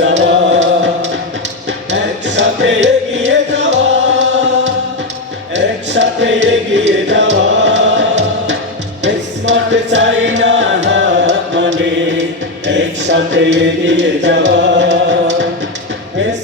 যাওয়া, একসাথে এগিয়ে যাওয়া, একসাথে এগিয়ে যাওয়া। স্মার্ট চাই না হাত মানে একসাথে এগিয়ে যাওয়া,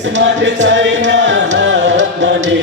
স্মার্ট চাই না হাত মানে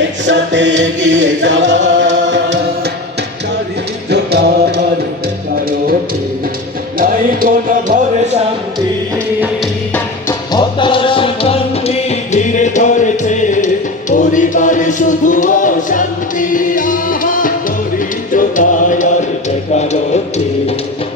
একসাথে এগিয়ে যাওয়া। দারিদ্রতার বেকারত্বে নাই কোনো ঘরে শান্তি, হতাশ ক্লান্তি ঘিরে ধরেছে পরিবারে শুধু অশান্তি। দরিদ্রতার বেকারত্বে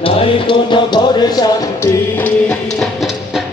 নাই কোনো ঘরে শান্তি,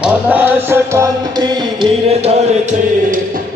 হতাশ ক্লান্তি ঘিরে ধরেছে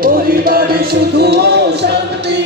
পরিবারে শুধু অশান্তি।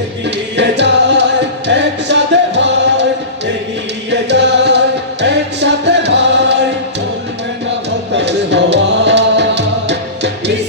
এগিয়ে যায় একসাথে ভাই, এগিয়ে যায় একসাথে ভাই, চলবে না হতাশ হওয়া।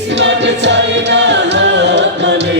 স্মার্ট চাই না হাত মানে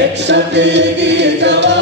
একসাথে এগিয়ে যাওয়া,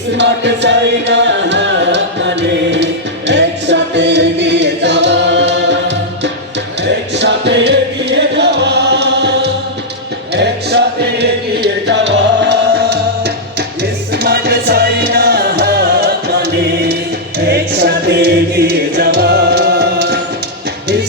স্মার্ট চাই না হাত মানে একসাথে এগিয়ে যাওয়া, একসাথে এগিয়ে যাওয়া, একসাথে এগিয়ে যাওয়া। স্মার্ট চাই না হাত মানে একসাথে এগিয়ে যাওয়া,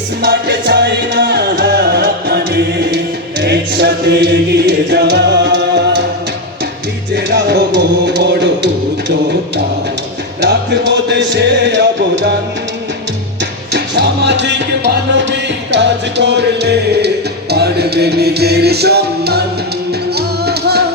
স্মার্ট চাই না হাত মানে একসাথে এগিয়ে যাওয়া। নিজেরা হব বড় উদ্যোক্তা, রাখবো দেশে অবদান, সামাজিক মানবিক কাজ করলে বাড়বে নিজের সম্মান।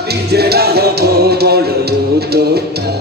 নিজেরা হব বড় উদ্যোক্তা,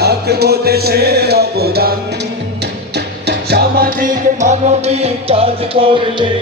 রাখবো দেশে অবদান, সামাজিক মানবিক কাজ করলে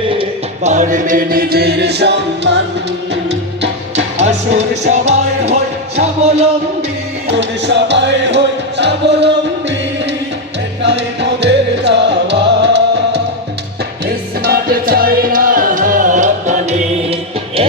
বাড়বে নিজের সম্মান। আসুন সবাই হই স্বাবলম্বী, সবাই হই স্বাবলম্বী, এটাই মোদের চাওয়া। স্মার্ট চাই না হাত মানে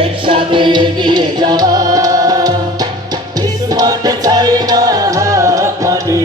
একসাথে এগিয়ে যাওয়া, স্মার্ট চাই না হাত মানে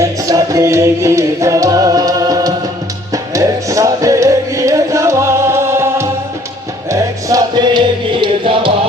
একসাথে এগিয়ে যাওয়া, একসাথে এগিয়ে যাওয়া, একসাথে এগিয়ে যাওয়া।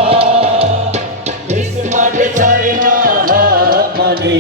স্মার্ট চাই না হাত মানে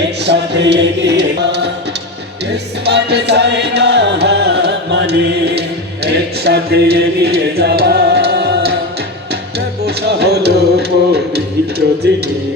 একসাথে এগিয়ে যাওয়া, স্মার্ট চাই না হাত মানে একসাথে এগিয়ে যাওয়া। ব্যবসা হলো পবিত্র জিনিস।